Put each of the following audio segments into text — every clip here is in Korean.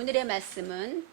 오늘의 말씀은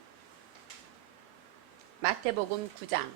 마태복음 9장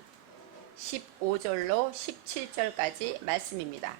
15절로 17절까지 말씀입니다.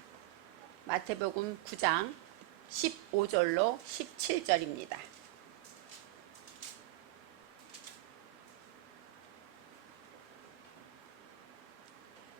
마태복음 9장 15절로 17절입니다.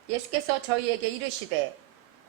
예수께서 저희에게 이르시되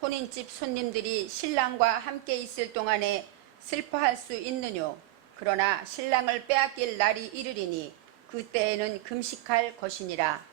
혼인집 손님들이 신랑과 함께 있을 동안에 슬퍼할 수 있느뇨. 그러나 신랑을 빼앗길 날이 이르리니 그때에는 금식할 것이니라.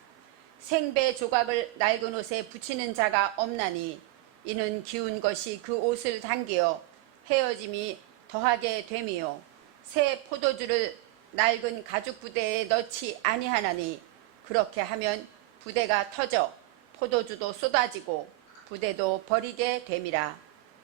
생배 조각을 낡은 옷에 붙이는 자가 없나니 이는 기운 것이 그 옷을 당기어 헤어짐이 더하게 됨이요. 새 포도주를 낡은 가죽 부대에 넣지 아니하나니 그렇게 하면 부대가 터져 포도주도 쏟아지고 부대도 버리게 됨이라.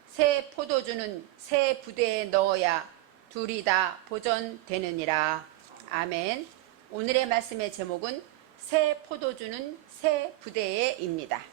새 포도주는 새 부대에 넣어야 둘이 다 보존되느니라. 아멘. 오늘의 말씀의 제목은 새 포도주는 새 부대에입니다.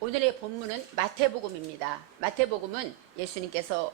오늘의 본문은 마태복음입니다. 마태복음은 예수님께서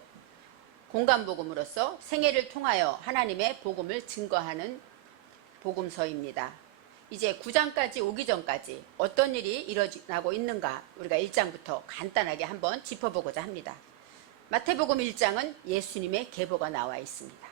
공간복음으로서 생애를 통하여 하나님의 복음을 증거하는 복음서입니다. 이제 9장까지 오기 전까지 어떤 일이 일어나고 있는가 우리가 1장부터 간단하게 한번 짚어보고자 합니다. 마태복음 1장은 예수님의 계보가 나와 있습니다.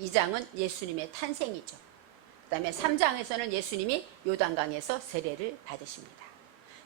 2장은 예수님의 탄생이죠. 그 다음에 3장에서는 예수님이 요단강에서 세례를 받으십니다.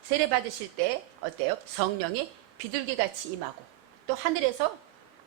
세례 받으실 때 어때요? 성령이 비둘기같이 임하고 또 하늘에서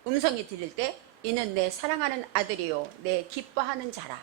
음성이 들릴 때 이는 내 사랑하는 아들이요 내 기뻐하는 자라.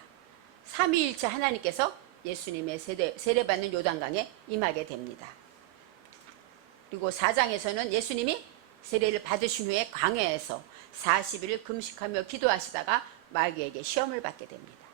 삼위일체 하나님께서 예수님의 세례받는 요단강에 임하게 됩니다. 그리고 4장에서는 예수님이 세례를 받으신 후에 광야에서 40일을 금식하며 기도하시다가 마귀에게 시험을 받게 됩니다.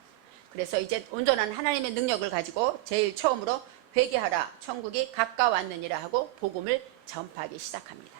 그래서 이제 온전한 하나님의 능력을 가지고 제일 처음으로 회개하라 천국이 가까웠느니라 하고 복음을 전파하기 시작합니다.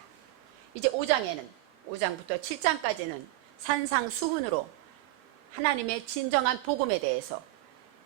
이제 5장부터 7장까지는 산상수훈으로 하나님의 진정한 복음에 대해서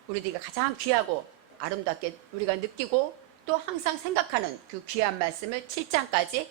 우리들이 가장 귀하고 아름답게 우리가 느끼고 또 항상 생각하는 그 귀한 말씀을 7장까지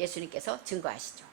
예수님께서 증거하시죠.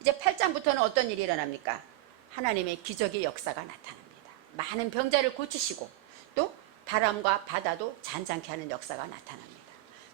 이제 8장부터는 어떤 일이 일어납니까? 하나님의 기적의 역사가 나타납니다. 많은 병자를 고치시고 또 바람과 바다도 잔잔케 하는 역사가 나타납니다.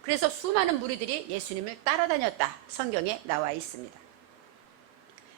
그래서 수많은 무리들이 예수님을 따라다녔다 성경에 나와 있습니다.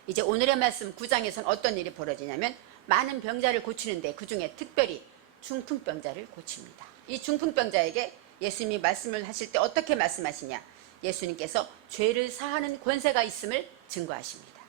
이제 오늘의 말씀 9장에서는 어떤 일이 벌어지냐면 많은 병자를 고치는데 그 중에 특별히 중풍병자를 고칩니다. 이 중풍병자에게 예수님이 말씀을 하실 때 어떻게 말씀하시냐? 예수님께서 죄를 사하는 권세가 있음을 증거하십니다.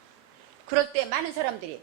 그럴 때 많은 사람들이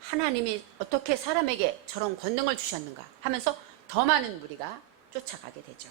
하나님이 어떻게 사람에게 저런 권능을 주셨는가 하면서 더 많은 무리가 쫓아가게 되죠.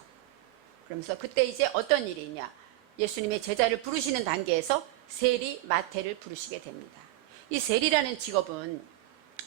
그러면서 그때 이제 어떤 일이 있냐? 예수님의 제자를 부르시는 단계에서 세리 마태를 부르시게 됩니다. 이 세리라는 직업은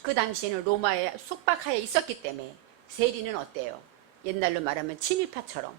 그 당시에는 로마에 속박하에 있었기 때문에 세리는 어때요? 옛날로 말하면 친일파처럼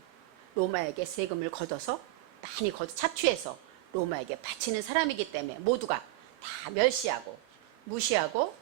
로마에게 세금을 걷어서 많이 착취해서 로마에게 바치는 사람이기 때문에 모두가 다 멸시하고 무시하고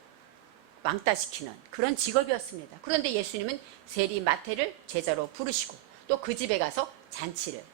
왕따시키는 그런 직업이었습니다. 그런데 예수님은 세리 마태를 제자로 부르시고 또 그 집에 가서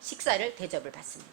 식사를 대접을 받습니다.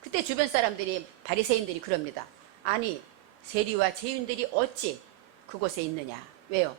그때 주변 사람들이 바리새인들이 그럽니다. 아니 세리와 죄인들이 어찌 그곳에 있느냐. 왜요?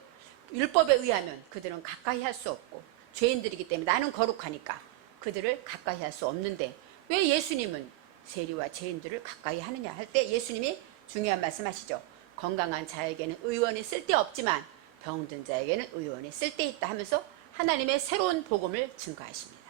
율법에 의하면 그들은 가까이 할 수 없고 죄인들이기 때문에 나는 거룩하니까 그들을 가까이 할 수 없는데 왜 예수님은 세리와 죄인들을 가까이 하느냐 할 때 예수님이 중요한 말씀하시죠. 건강한 자에게는 의원이 쓸데없지만 병든 자에게는 의원이 쓸데있다 하면서 하나님의 새로운 복음을 증거하십니다.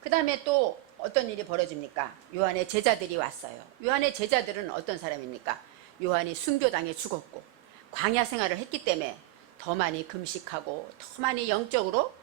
그 다음에 또 어떤 일이 벌어집니까? 요한의 제자들이 왔어요. 요한의 제자들은 어떤 사람입니까? 요한이 순교당해 죽었고 광야 생활을 했기 때문에 더 많이 금식하고 더 많이 영적으로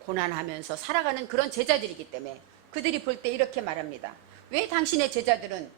고난하면서 살아가는 그런 제자들이기 때문에 그들이 볼 때 이렇게 말합니다. 왜 당신의 제자들은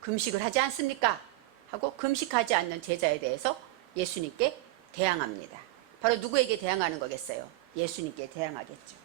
금식을 하지 않습니까? 하고 금식하지 않는 제자에 대해서 예수님께 대항합니다. 바로 누구에게 대항하는 거겠어요? 예수님께 대항하겠죠.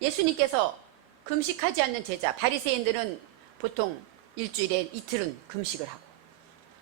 예수님께서 금식하지 않는 제자, 바리새인들은 보통 일주일에 이틀은 금식을 하고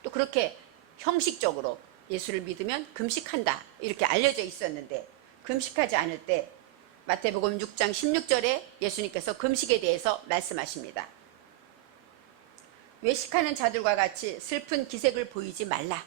또 그렇게 형식적으로 예수를 믿으면 금식한다 이렇게 알려져 있었는데 금식하지 않을 때 마태복음 6장 16절에 예수님께서 금식에 대해서 말씀하십니다. 외식하는 자들과 같이 슬픈 기색을 보이지 말라.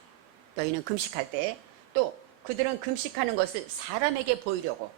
너희는 금식할 때 또 그들은 금식하는 것을 사람에게 보이려고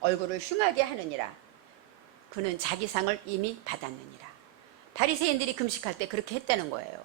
얼굴을 흉하게 하느니라. 그는 자기 상을 이미 받았느니라. 바리새인들이 금식할 때 그렇게 했다는 거예요.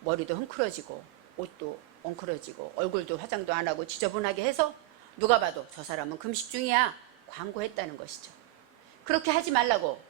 머리도 헝클어지고 옷도 엉클어지고 얼굴도 화장도 안 하고 지저분하게 해서 누가 봐도 저 사람은 금식 중이야 광고했다는 것이죠. 그렇게 하지 말라고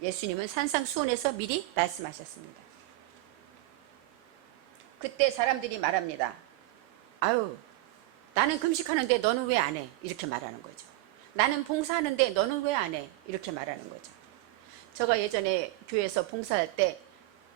예수님은 산상수훈에서 미리 말씀하셨습니다. 그때 사람들이 말합니다. 아유, 나는 금식하는데 너는 왜 안 해? 이렇게 말하는 거죠. 나는 봉사하는데 너는 왜 안 해? 이렇게 말하는 거죠. 제가 예전에 교회에서 봉사할 때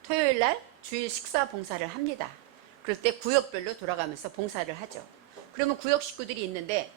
토요일 날 주일 식사 봉사를 합니다. 그럴 때 구역별로 돌아가면서 봉사를 하죠. 그러면 구역 식구들이 있는데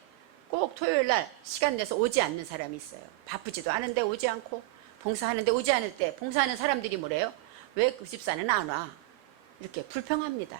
꼭 토요일 날 시간 내서 오지 않는 사람이 있어요. 바쁘지도 않은데 오지 않고 봉사하는데 오지 않을 때 봉사하는 사람들이 뭐래요? 왜 그 집사는 안 와? 이렇게 불평합니다.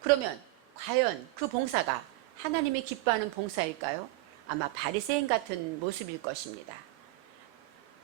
그러면 과연 그 봉사가 하나님이 기뻐하는 봉사일까요? 아마 바리새인 같은 모습일 것입니다.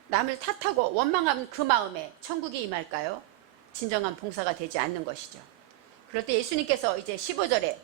남을 탓하고 원망하는 그 마음에 천국이 임할까요? 진정한 봉사가 되지 않는 것이죠. 그럴 때 예수님께서 이제 15절에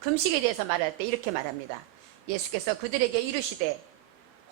금식에 대해서 말할 때 이렇게 말합니다. 예수께서 그들에게 이르시되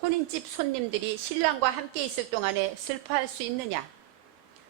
혼인집 손님들이 신랑과 함께 있을 동안에 슬퍼할 수 있느냐?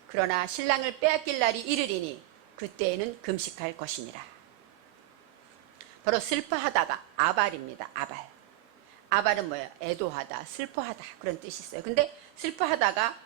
그러나 신랑을 빼앗길 날이 이르리니 그때에는 금식할 것이니라. 바로 슬퍼하다가 아발입니다. 아발. 아발은 뭐예요? 애도하다, 슬퍼하다 그런 뜻이 있어요. 근데 슬퍼하다가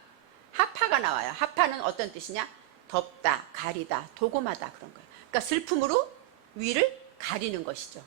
하파가 나와요. 하파는 어떤 뜻이냐? 덮다, 가리다, 도금하다 그런 거예요. 그러니까 슬픔으로 위를 가리는 것이죠.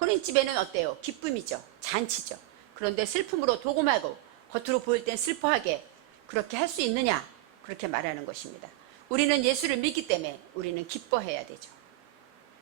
혼인집에는 어때요? 기쁨이죠. 잔치죠. 그런데 슬픔으로 도금하고 겉으로 보일 땐 슬퍼하게 그렇게 할 수 있느냐? 그렇게 말하는 것입니다. 우리는 예수를 믿기 때문에 우리는 기뻐해야 되죠.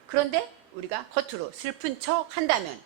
그런데 우리가 겉으로 슬픈 척 한다면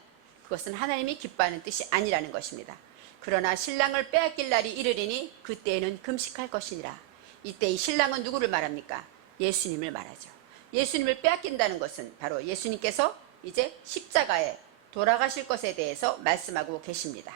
그것은 하나님이 기뻐하는 뜻이 아니라는 것입니다. 그러나 신랑을 빼앗길 날이 이르리니 그때에는 금식할 것이니라. 이때 이 신랑은 누구를 말합니까? 예수님을 말하죠. 예수님을 빼앗긴다는 것은 바로 예수님께서 이제 십자가에 돌아가실 것에 대해서 말씀하고 계십니다.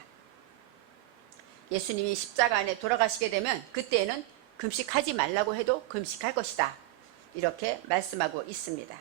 예수님이 십자가 안에 돌아가시게 되면 그때에는 금식하지 말라고 해도 금식할 것이다. 이렇게 말씀하고 있습니다.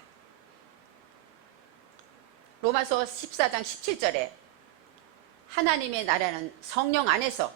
로마서 14장 17절에 하나님의 나라는 성령 안에서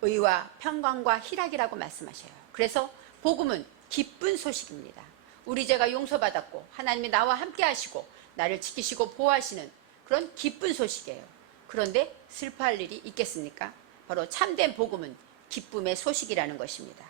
의와 평강과 희락이라고 말씀하셔요. 그래서 복음은 기쁜 소식입니다. 우리 죄가 용서받았고 하나님이 나와 함께 하시고 나를 지키시고 보호하시는 그런 기쁜 소식이에요. 그런데 슬퍼할 일이 있겠습니까? 바로 참된 복음은 기쁨의 소식이라는 것입니다.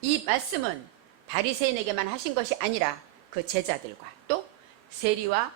이 말씀은 바리새인에게만 하신 것이 아니라 그 제자들과 또 세리와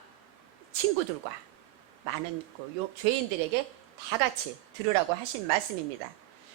친구들과 많은 그 죄인들에게 다 같이 들으라고 하신 말씀입니다.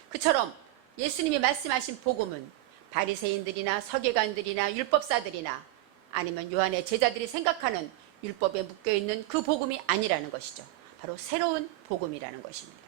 그처럼 예수님이 말씀하신 복음은 바리새인들이나 서기관들이나 율법사들이나 아니면 요한의 제자들이 생각하는 율법에 묶여있는 그 복음이 아니라는 것이죠. 바로 새로운 복음이라는 것입니다.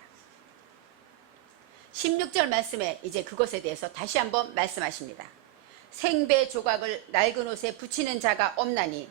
16절 말씀에 이제 그것에 대해서 다시 한번 말씀하십니다. 생배 조각을 낡은 옷에 붙이는 자가 없나니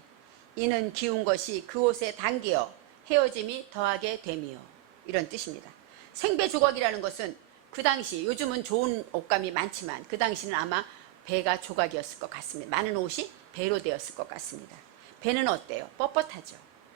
이는 기운 것이 그 옷에 당기어 헤어짐이 더하게 됨이요. 이런 뜻입니다. 생배 조각이라는 것은 그 당시 요즘은 좋은 옷감이 많지만 그 당시는 아마 배가 조각이었을 것 같습니다. 많은 옷이 배로 되었을 것 같습니다. 배는 어때요? 뻣뻣하죠.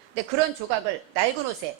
근데 그런 조각을 낡은 옷에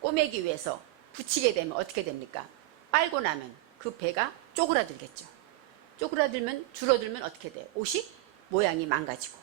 꼬매기 위해서 붙이게 되면 어떻게 됩니까? 빨고 나면 그 배가 쪼그라들겠죠. 쪼그라들면 줄어들면 어떻게 돼요? 옷이 모양이 망가지고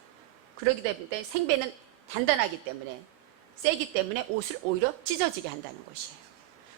그러기 때문에 생배는 단단하기 때문에 세기 때문에 옷을 오히려 찢어지게 한다는 것이에요.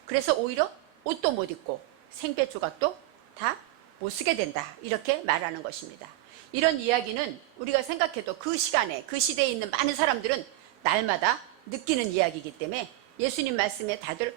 그래서 오히려 옷도 못 입고 생배 조각도 다 못 쓰게 된다 이렇게 말하는 것입니다. 이런 이야기는 우리가 생각해도 그 시간에 그 시대에 있는 많은 사람들은 날마다 느끼는 이야기이기 때문에 예수님 말씀에 다들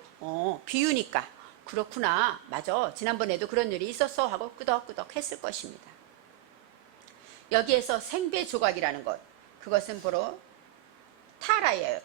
비유니까 그렇구나 맞아 지난번에도 그런 일이 있었어 하고 끄덕끄덕 했을 것입니다. 여기에서 생배 조각이라는 것 그것은 바로 타라예요.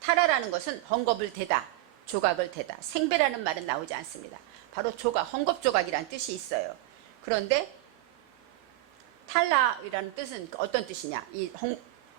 타라라는 것은 헝겊을 대다 조각을 대다 생배라는 말은 나오지 않습니다. 바로 조각 헝겊 조각이라는 뜻이 있어요. 그런데 탈라이라는 뜻은 어떤 뜻이냐 이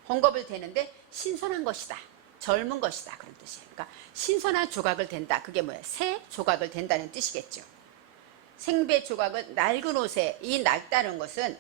헝겊을 대는데 신선한 것이다 젊은 것이다 그런 뜻이에요. 그러니까 신선한 조각을 댄다. 그게 뭐예요? 새 조각을 댄다는 뜻이겠죠. 생배 조각은 낡은 옷에 이 낡다는 것은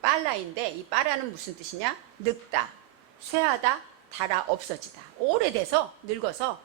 빨라인데 이 빨라는 무슨 뜻이냐? 늙다, 쇠하다, 닳아 없어지다. 오래돼서 늙어서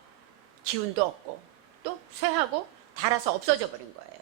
기운도 없고 또 쇠하고 닳아서 없어져 버린 거예요.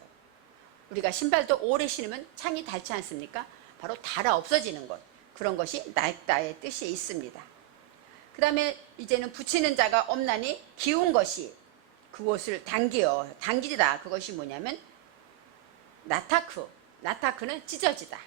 우리가 신발도 오래 신으면 창이 닳지 않습니까? 바로 닳아 없어지는 것. 그런 것이 낡다의 뜻이 있습니다. 그 다음에 이제는 붙이는 자가 없나니 기운 것이 그것을 당기어. 당기다. 그것이 뭐냐면 나타크. 나타크는 찢어지다.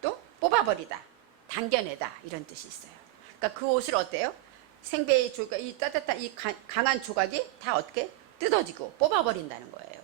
또 뽑아버리다. 당겨내다. 이런 뜻이 있어요. 그러니까 그 옷을 어때요? 생배의 조각, 이 따뜻한 이 강한 조각이 다 어떻게 뜯어지고 뽑아버린다는 거예요.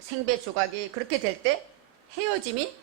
생배 조각이 그렇게 될 때 헤어짐이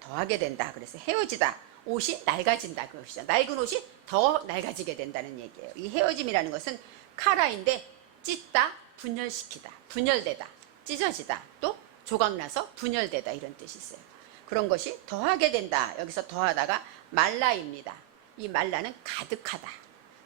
더하게 된다. 그래서 헤어지다. 옷이 낡아진다. 그것이죠. 낡은 옷이 더 낡아지게 된다는 얘기예요. 이 헤어짐이라는 것은 카라인데 찢다, 분열시키다, 분열되다, 찢어지다, 또 조각나서 분열되다 이런 뜻이 있어요. 그런 것이 더하게 된다. 여기서 더하다가 말라입니다. 이 말라는 가득하다,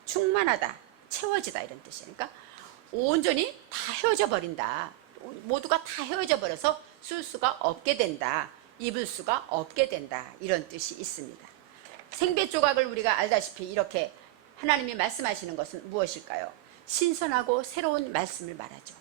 충만하다, 채워지다 이런 뜻이에요. 그러니까 온전히 다 헤어져 버린다. 모두가 다 헤어져 버려서 쓸 수가 없게 된다. 입을 수가 없게 된다. 이런 뜻이 있습니다. 생배 조각을 우리가 알다시피 이렇게 하나님이 말씀하시는 것은 무엇일까요? 신선하고 새로운 말씀을 말하죠.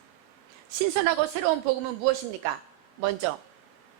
신선하고 새로운 복음은 무엇입니까? 먼저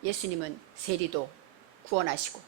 예수님은 세리도 구원하시고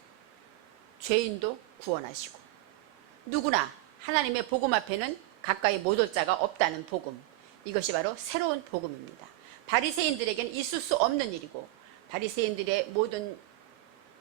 죄인도 구원하시고 누구나 하나님의 복음 앞에는 가까이 못 올 자가 없다는 복음. 이것이 바로 새로운 복음입니다. 바리새인들에게는 있을 수 없는 일이고 바리새인들의 모든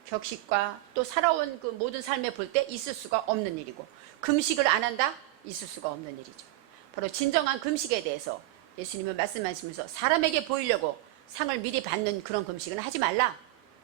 격식과 또 살아온 그 모든 삶에 볼 때 있을 수가 없는 일이고 금식을 안 한다? 있을 수가 없는 일이죠. 바로 진정한 금식에 대해서 예수님은 말씀하시면서 사람에게 보이려고 상을 미리 받는 그런 금식은 하지 말라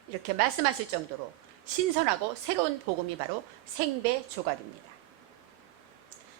이렇게 말씀하실 정도로 신선하고 새로운 복음이 바로 생배 조각입니다.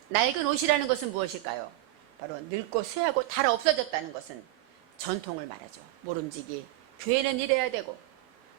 낡은 옷이라는 것은 무엇일까요? 바로 늙고 쇠하고 닳아 없어졌다는 것은 전통을 말하죠. 모름지기 교회는 이래야 되고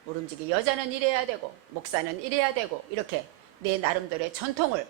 모름지기 여자는 이래야 되고 목사는 이래야 되고 이렇게 내 나름대로의 전통을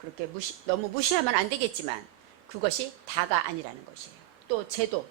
그렇게 너무 무시하면 안 되겠지만 그것이 다가 아니라는 것이에요. 또 제도,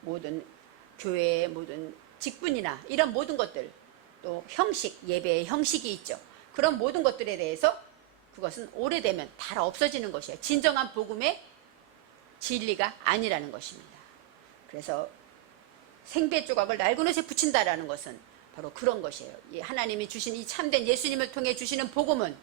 모든 교회의 모든 직분이나 이런 모든 것들 또 형식, 예배의 형식이 있죠. 그런 모든 것들에 대해서 그것은 오래되면 다 없어지는 것이에요. 진정한 복음의 진리가 아니라는 것입니다. 그래서 생배 조각을 낡은 옷에 붙인다라는 것은 바로 그런 것이에요. 하나님이 주신 이 참된 예수님을 통해 주시는 복음은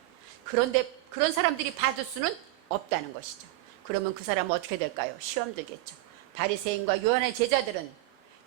그런데 그런 사람들이 받을 수는 없다는 것이죠. 그러면 그 사람은 어떻게 될까요? 시험 들겠죠. 바리새인과 요한의 제자들은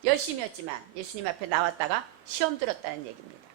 열심히 했지만 예수님 앞에 나왔다가 시험 들었다는 얘기입니다.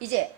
이제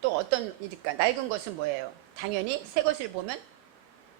또 어떤 일일까? 낡은 것은 뭐예요? 당연히 새 것을 보면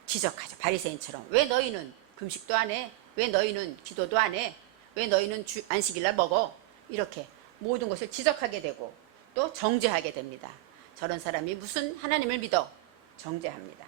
지적하죠. 바리새인처럼. 왜 너희는 금식도 안 해? 왜 너희는 기도도 안 해? 왜 너희는 안식일날 먹어? 이렇게 모든 것을 지적하게 되고 또 정죄하게 됩니다. 저런 사람이 무슨 하나님을 믿어? 정죄합니다.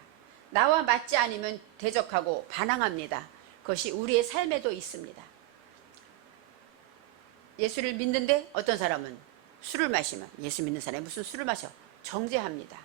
나와 맞지 않으면 대적하고 반항합니다. 그것이 우리의 삶에도 있습니다. 예수를 믿는데 어떤 사람은 술을 마시면 예수 믿는 사람이 무슨 술을 마셔? 정죄합니다.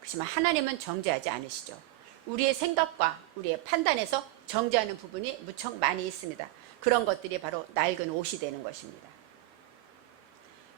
그렇지만 하나님은 정죄하지 않으시죠. 우리의 생각과 우리의 판단에서 정죄하는 부분이 무척 많이 있습니다. 그런 것들이 바로 낡은 옷이 되는 것입니다.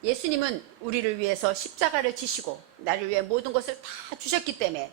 예수님은 우리를 위해서 십자가를 지시고 나를 위해 모든 것을 다 주셨기 때문에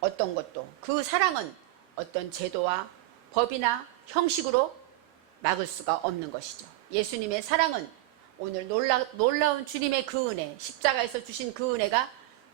어떤 것도 그 사랑은 어떤 제도와 법이나 형식으로 막을 수가 없는 것이죠. 예수님의 사랑은 오늘 놀라운 주님의 그 은혜, 십자가에서 주신 그 은혜가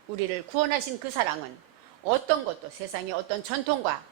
우리를 구원하신 그 사랑은 어떤 것도 세상의 어떤 전통과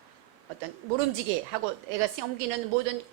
어떤 모름지기 하고 내가 섬기는 모든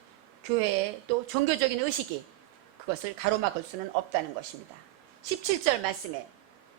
교회의 또 종교적인 의식이 그것을 가로막을 수는 없다는 것입니다. 17절 말씀에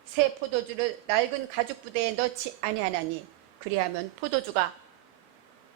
새 포도주를 낡은 가죽 부대에 넣지 아니하나니 그리하면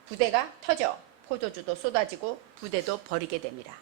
부대가 터져 포도주도 쏟아지고 부대도 버리게 됩니다.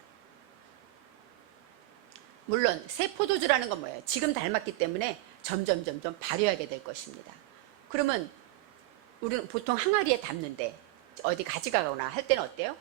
물론 새 포도주라는 건 뭐예요? 지금 닮았기 때문에 점점 발효하게 될 것입니다. 그러면 우리는 보통 항아리에 담는데 어디 가져가거나 할 때는 어때요?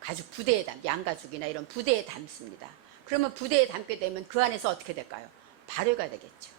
가죽 부대에 양가죽이나 이런 부대에 담습니다. 그러면 부대에 담게 되면 그 안에서 어떻게 될까요? 발효가 되겠죠.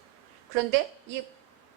그런데 이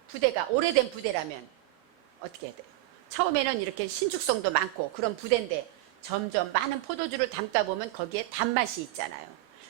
부대가 오래된 부대라면 어떻게 해야 돼요? 처음에는 이렇게 신축성도 많고 그런 부대인데 점점 많은 포도주를 담다 보면 거기에 단맛이 있잖아요.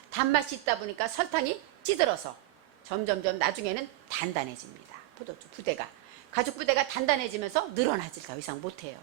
단맛이 있다 보니까 설탕이 찌들어서 점점점 나중에는 단단해집니다. 포도주 부대가. 가죽 부대가 단단해지면서 늘어나질 더 이상 못해요.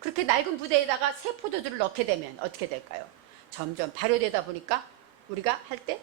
그렇게 낡은 부대에다가 새 포도주를 넣게 되면 어떻게 될까요? 점점 발효되다 보니까 우리가 할 때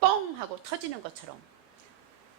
뻥 하고 터지는 것처럼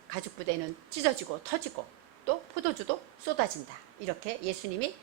가죽 부대는 찢어지고 터지고 또 포도주도 쏟아진다. 이렇게 예수님이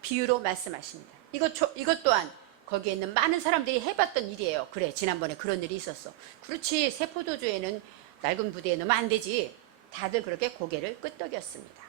비유로 말씀하십니다. 이것 또한 거기에 있는 많은 사람들이 해봤던 일이에요. 그래, 지난번에 그런 일이 있었어. 그렇지, 새 포도주에는 낡은 부대에 넣으면 안 되지. 다들 그렇게 고개를 끄덕였습니다.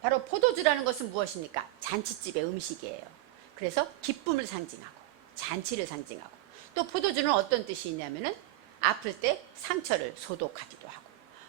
바로 포도주라는 것은 무엇입니까? 잔치집의 음식이에요. 그래서 기쁨을 상징하고 잔치를 상징하고 또 포도주는 어떤 뜻이 있냐면은 아플 때 상처를 소독하기도 하고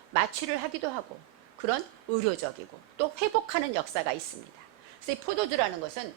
마취를 하기도 하고 그런 의료적이고 또 회복하는 역사가 있습니다. 그래서 이 포도주라는 것은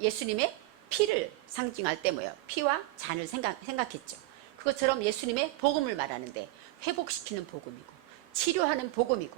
예수님의 피를 상징할 때 뭐예요? 피와 잔을 생각했죠. 그것처럼 예수님의 복음을 말하는데 회복시키는 복음이고 치료하는 복음이고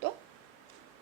또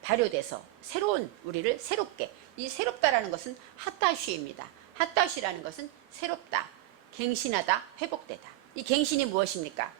발효돼서 새로운 우리를 새롭게, 이 새롭다라는 것은 핫다쉬입니다. 핫다쉬라는 것은 새롭다, 갱신하다, 회복되다. 이 갱신이 무엇입니까?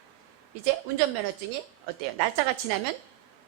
이제 운전면허증이 어때요? 날짜가 지나면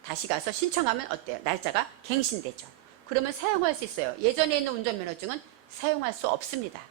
다시 가서 신청하면 어때요? 날짜가 갱신되죠. 그러면 사용할 수 있어요. 예전에 있는 운전면허증은 사용할 수 없습니다.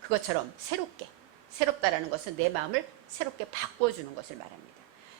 그것처럼 새롭다라는 것은 내 마음을 새롭게 바꿔주는 것을 말합니다.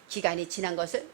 기간이 지난 것을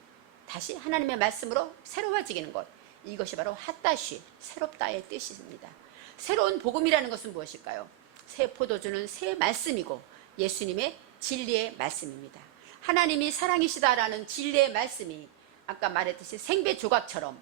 다시 하나님의 말씀으로 새로워지는 것, 이것이 바로 핫다쉬, 새롭다의 뜻입니다. 새로운 복음이라는 것은 무엇일까요? 새 포도주는 새 말씀이고 예수님의 진리의 말씀입니다. 하나님이 사랑이시다라는 진리의 말씀이 아까 말했듯이 생배 조각처럼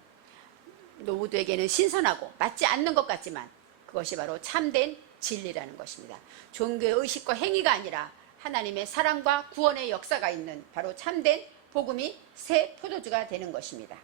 모두에게는 신선하고 맞지 않는 것 같지만 그것이 바로 참된 진리라는 것입니다. 종교의 의식과 행위가 아니라 하나님의 사랑과 구원의 역사가 있는 바로 참된 복음이 새 포도주가 되는 것입니다.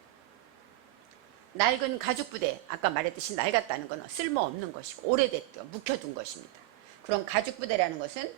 낡은 가죽 부대, 아까 말했듯이 낡았다는 것은 쓸모없는 것이고 오래됐고 묵혀둔 것입니다. 그런 가죽 부대라는 것은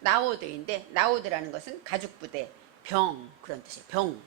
나오드인데, 나오드라는 것은 가죽 부대, 병, 그런 뜻이에요. 병.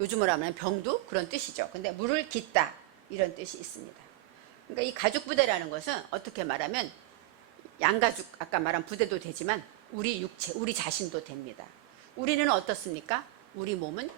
요즘으로 하면 병도 그런 뜻이죠. 근데 물을 깃다, 이런 뜻이 있습니다. 그러니까 이 가죽 부대라는 것은 어떻게 말하면 양가죽, 아까 말한 부대도 되지만 우리 육체, 우리 자신도 됩니다. 우리는 어떻습니까? 우리 몸은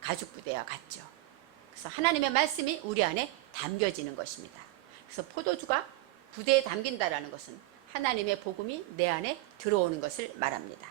가죽 부대와 같죠. 그래서 하나님의 말씀이 우리 안에 담겨지는 것입니다. 그래서 포도주가 부대에 담긴다라는 것은 하나님의 복음이 내 안에 들어오는 것을 말합니다.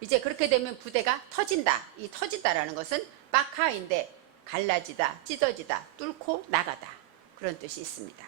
이제 그렇게 되면 부대가 터진다. 이 터진다라는 것은 빠카인데 갈라지다, 찢어지다, 뚫고 나가다, 그런 뜻이 있습니다.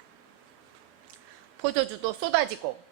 포도주도 쏟아지고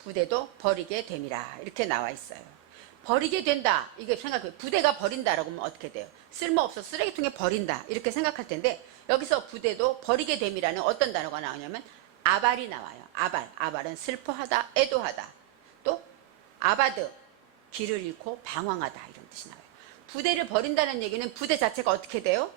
부대도 버리게 됨이라, 이렇게 나와 있어요. 버리게 된다, 이게 생각해요. 부대가 버린다라고 하면 어떻게 돼요? 쓸모없어 쓰레기통에 버린다, 이렇게 생각할 텐데 여기서 부대도 버리게 됨이라는 어떤 단어가 나오냐면 아발이 나와요. 아발은 슬퍼하다, 애도하다. 또 아바드, 길을 잃고 방황하다, 이런 뜻이 나와요. 부대를 버린다는 얘기는 부대 자체가 어떻게 돼요?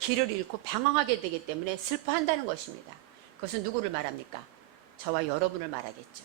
길을 잃고 방황하게 되기 때문에 슬퍼한다는 것입니다. 그것은 누구를 말합니까? 저와 여러분을 말하겠죠.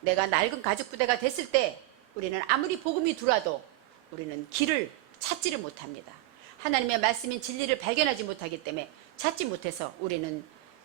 내가 낡은 가죽 부대가 됐을 때 우리는 아무리 복음이 들어와도 우리는 길을 찾지를 못합니다. 하나님의 말씀인 진리를 발견하지 못하기 때문에 찾지 못해서 우리는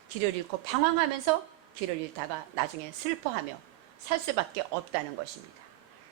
길을 잃고 방황하면서 길을 잃다가 나중에 슬퍼하며 살 수밖에 없다는 것입니다.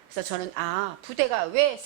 그래서 저는 부대가 왜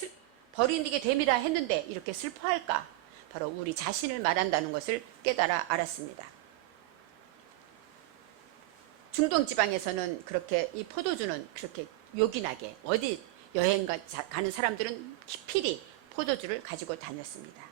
버리게 됨이라 했는데 이렇게 슬퍼할까? 바로 우리 자신을 말한다는 것을 깨달아 알았습니다. 중동 지방에서는 그렇게 이 포도주는 그렇게 요긴하게 어디 여행 가는 사람들은 기필히 포도주를 가지고 다녔습니다.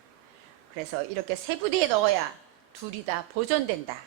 그래서 이렇게 세 부대에 넣어야 둘이 다 보존된다.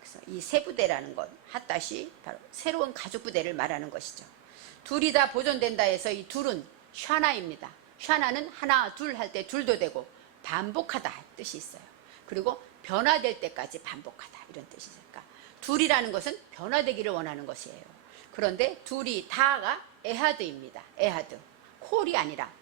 그래서 이 세 부대라는 것, 핫다시 바로 새로운 가죽 부대를 말하는 것이죠. 둘이 다 보존된다 해서 이 둘은 샤나입니다. 샤나는 하나, 둘 할 때 둘도 되고 반복하다 뜻이 있어요. 그리고 변화될 때까지 반복하다, 이런 뜻이 있으니까 둘이라는 것은 변화되기를 원하는 것이에요. 그런데 둘이 다가 에하드입니다. 에하드. 콜이 아니라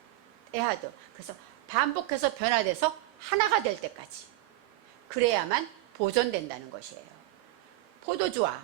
에하드. 그래서 반복해서 변화돼서 하나가 될 때까지 그래야만 보존된다는 것이에요. 포도주와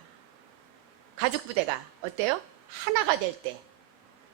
가죽 부대가 어때요? 하나가 될 때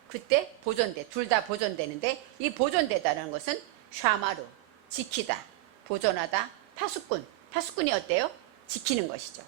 그때 보존돼. 둘 다 보존되는데 이 보존되다는 것은 샤마루, 지키다, 보존하다, 파수꾼. 파수꾼이 어때요? 지키는 것이죠.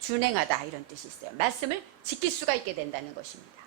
준행하다 이런 뜻이 있어요. 말씀을 지킬 수가 있게 된다는 것입니다.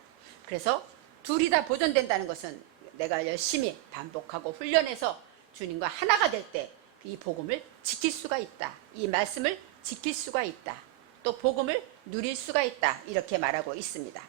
그래서 둘이 다 보존된다는 것은 내가 열심히 반복하고 훈련해서 주님과 하나가 될 때 이 복음을 지킬 수가 있다. 이 말씀을 지킬 수가 있다. 또 복음을 누릴 수가 있다. 이렇게 말하고 있습니다.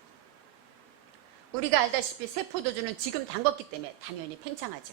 우리가 알다시피 새 포도주는 지금 담궜기 때문에 당연히 팽창하죠.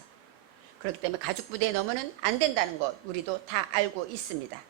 그렇기 때문에 가죽 부대에 넣으면 안 된다는 것 우리도 다 알고 있습니다.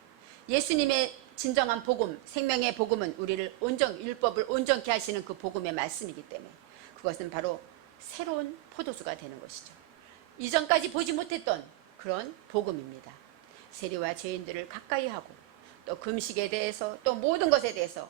예수님의 진정한 복음, 생명의 복음은 우리를 율법을 온전케 하시는 그 복음의 말씀이기 때문에 그것은 바로 새로운 포도주가 되는 것이죠. 이전까지 보지 못했던 그런 복음입니다. 세리와 죄인들을 가까이 하고 또 금식에 대해서 또 모든 것에 대해서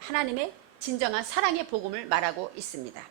하나님의 진정한 사랑의 복음을 말하고 있습니다.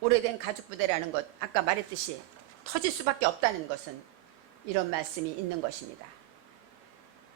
오래된 가죽 부대라는 것, 아까 말했듯이 터질 수밖에 없다는 것은 이런 말씀이 있는 것입니다.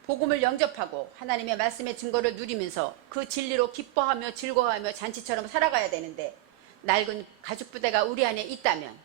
복음을 영접하고 하나님의 말씀의 증거를 누리면서 그 진리로 기뻐하며 즐거워하며 잔치처럼 살아가야 되는데 낡은 가죽 부대가 우리 안에 있다면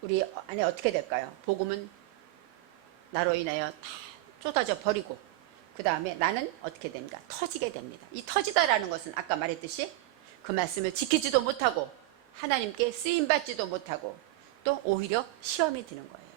우리 안에 어떻게 될까요? 복음은 나로 인하여 다 쏟아져 버리고 그 다음에 나는 어떻게 됩니까? 터지게 됩니다. 이 터지다라는 것은 아까 말했듯이 그 말씀을 지키지도 못하고 하나님께 쓰임받지도 못하고 또 오히려 시험이 드는 거예요.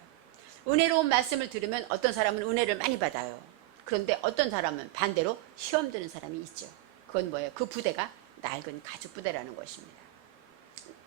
은혜로운 말씀을 들으면 어떤 사람은 은혜를 많이 받아요. 그런데 어떤 사람은 반대로 시험 드는 사람이 있죠. 그건 뭐예요? 그 부대가 낡은 가죽 부대라는 것입니다.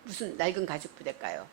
무슨 낡은 가죽 부대일까요?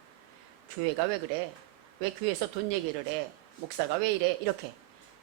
교회가 왜 그래? 왜 교회에서 돈 얘기를 해? 목사가 왜 이래? 이렇게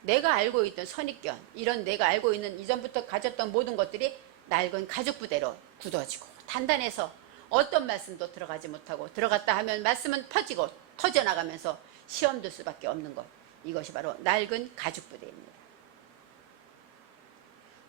내가 알고 있던 선입견, 이런 내가 알고 있는 이전부터 가졌던 모든 것들이 낡은 가죽 부대로 굳어지고 단단해서 어떤 말씀도 들어가지 못하고 들어갔다 하면 말씀은 퍼지고 터져나가면서 시험 들 수밖에 없는 것, 이것이 바로 낡은 가죽 부대입니다.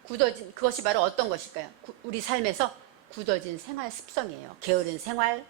굳어진 그것이 바로 어떤 것일까요? 우리 삶에서 굳어진 생활 습성이에요. 게으른 생활,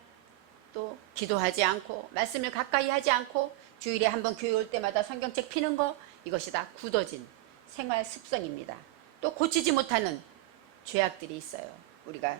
또 기도하지 않고 말씀을 가까이 하지 않고 주일에 한번 교회 올 때마다 성경책 피는 거, 이것이 다 굳어진 생활 습성입니다. 또 고치지 못하는 죄악들이 있어요. 우리가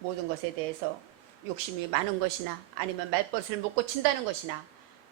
모든 것에 대해서 욕심이 많은 것이나 아니면 말버릇을 못 고친다는 것이나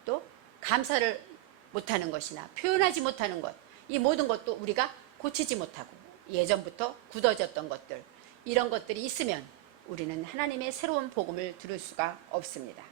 또 감사를 못하는 것이나 표현하지 못하는 것, 이 모든 것도 우리가 고치지 못하고 예전부터 굳어졌던 것들, 이런 것들이 있으면 우리는 하나님의 새로운 복음을 들을 수가 없습니다.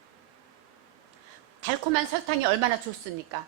달콤한 설탕이 얼마나 좋습니까?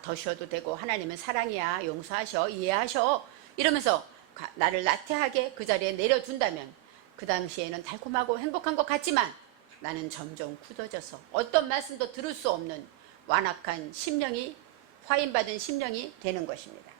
더 쉬어도 되고 하나님은 사랑이야, 용서하셔, 이해하셔 이러면서 나를 나태하게 그 자리에 내려둔다면 그 당시에는 달콤하고 행복한 것 같지만 나는 점점 굳어져서 어떤 말씀도 들을 수 없는 완악한 심령이, 화인받은 심령이 되는 것입니다.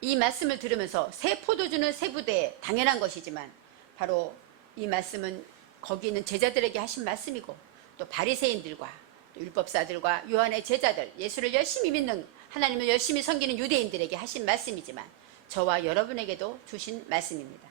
이 말씀을 들으면서 새 포도주는 새 부대에 당연한 것이지만 바로 이 말씀은 거기 있는 제자들에게 하신 말씀이고 또 바리새인들과 또 율법사들과 요한의 제자들, 예수를 열심히 믿는, 하나님을 열심히 섬기는 유대인들에게 하신 말씀이지만 저와 여러분에게도 주신 말씀입니다.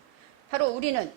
바로 우리는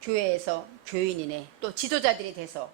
교회에서 교인이네, 또 지도자들이 돼서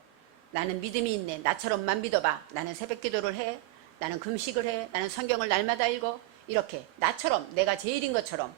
나는 믿음이 있네, 나처럼만 믿어봐, 나는 새벽기도를 해, 나는 금식을 해, 나는 성경을 날마다 읽어, 이렇게 나처럼, 내가 제일인 것처럼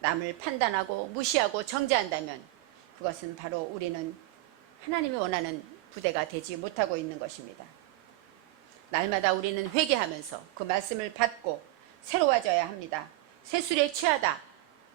남을 판단하고 무시하고 정죄한다면 그것은 바로 우리는 하나님이 원하는 부대가 되지 못하고 있는 것입니다. 날마다 우리는 회개하면서 그 말씀을 받고 새로워져야 합니다. 새술에 취하다,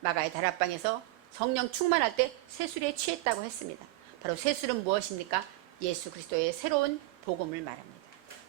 마가의 다락방에서 성령 충만할 때 새술에 취했다고 했습니다. 바로 새술은 무엇입니까? 예수 그리스도의 새로운 복음을 말합니다.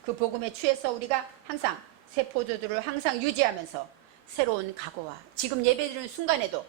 그 복음에 취해서 우리가 항상 새 포도주를 항상 유지하면서 새로운 각오와 지금 예배드리는 순간에도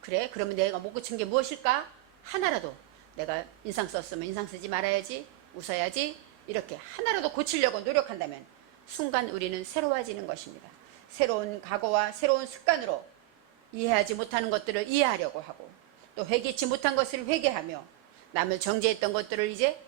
그래? 그러면 내가 못 고친 게 무엇일까? 하나라도 내가 인상 썼으면 인상 쓰지 말아야지, 웃어야지, 이렇게 하나라도 고치려고 노력한다면 순간 우리는 새로워지는 것입니다. 새로운 각오와 새로운 습관으로 이해하지 못하는 것들을 이해하려고 하고 또 회개치 못한 것을 회개하며 남을 정죄했던 것들을 이제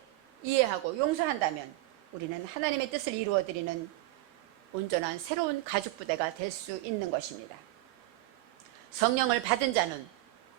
이해하고 용서한다면 우리는 하나님의 뜻을 이루어드리는 온전한 새로운 가죽부대가 될 수 있는 것입니다. 성령을 받은 자는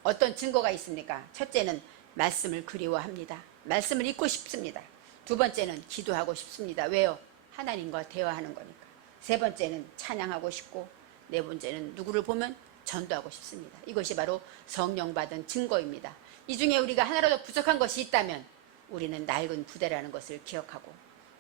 어떤 증거가 있습니까? 첫째는 말씀을 그리워합니다. 말씀을 읽고 싶습니다. 두 번째는 기도하고 싶습니다. 왜요? 하나님과 대화하는 거니까. 세 번째는 찬양하고 싶고, 네 번째는 누구를 보면 전도하고 싶습니다. 이것이 바로 성령 받은 증거입니다. 이 중에 우리가 하나라도 부족한 것이 있다면 우리는 낡은 부대라는 것을 기억하고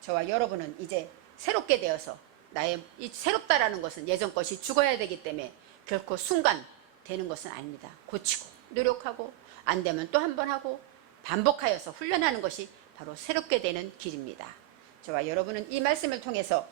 저와 여러분은 이제 새롭게 되어서 나의 이 새롭다라는 것은 예전 것이 죽어야 되기 때문에 결코 순간 되는 것은 아닙니다. 고치고 노력하고 안 되면 또 한 번 하고 반복하여서 훈련하는 것이 바로 새롭게 되는 길입니다. 저와 여러분은 이 말씀을 통해서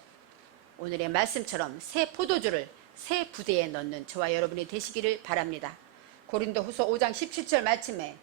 오늘의 말씀처럼 새 포도주를 새 부대에 넣는 저와 여러분이 되시기를 바랍니다. 고린도후서 5장 17절 말씀에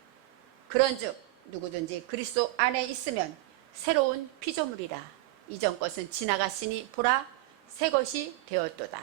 그런즉 누구든지 그리스도 안에 있으면 새로운 피조물이라 이전 것은 지나갔으니 보라 새 것이 되었도다.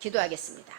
기도하겠습니다.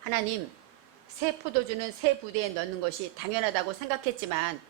하나님, 새 포도주는 새 부대에 넣는 것이 당연하다고 생각했지만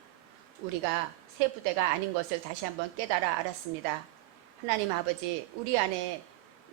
우리가 새 부대가 아닌 것을 다시 한번 깨달아 알았습니다. 하나님 아버지, 우리 안에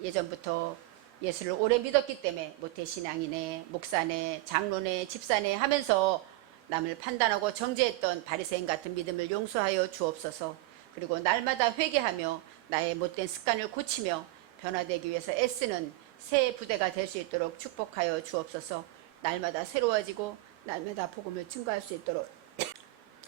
예전부터 예수를 오래 믿었기 때문에 모태신앙이네, 목사네, 장로네, 집사네 하면서 남을 판단하고 정죄했던 바리새인 같은 믿음을 용서하여 주옵소서. 그리고 날마다 회개하며 나의 못된 습관을 고치며 변화되기 위해서 애쓰는 새 부대가 될 수 있도록 축복하여 주옵소서. 날마다 새로워지고 날마다 복음을 증거할 수 있도록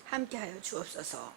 함께하여 주옵소서.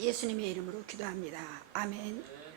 예수님의 이름으로 기도합니다. 아멘.